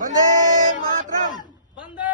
Vande Mataram Vande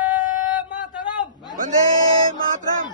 Mataram Vande Mataram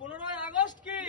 15 August কি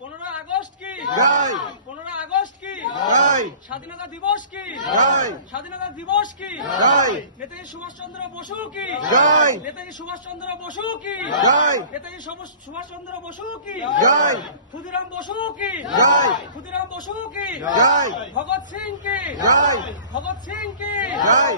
15 August কি জয় 15 August কি জয় স্বাধীনতা দিবস কি জয় স্বাধীনতা দিবস কি জয় নেতাজি সুভাষচন্দ্র বসু কি জয় নেতাজি সুভাষচন্দ্র বসু কি জয় নেতাজি সুভাষচন্দ্র বসু কি জয় ক্ষুদিরাম বসু কি জয় ক্ষুদিরাম বসু কি জয় ভগৎ সিং কি জয় ভগৎ সিং কি জয়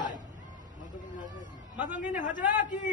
মাতঙ্গিনী হাজরা কি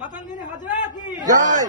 মাতঙ্গিনী হাজরা কি জয়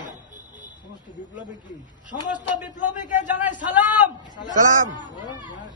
সমস্ত বিপ্লবীকে জানাই সালাম সালাম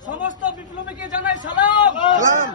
সমস্ত বিপ্লবীকে জানাই সালাম সালাম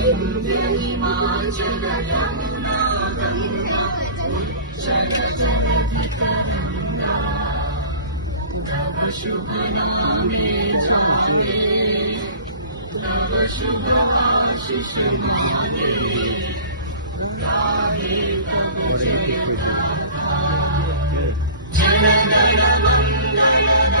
जनगण मंगल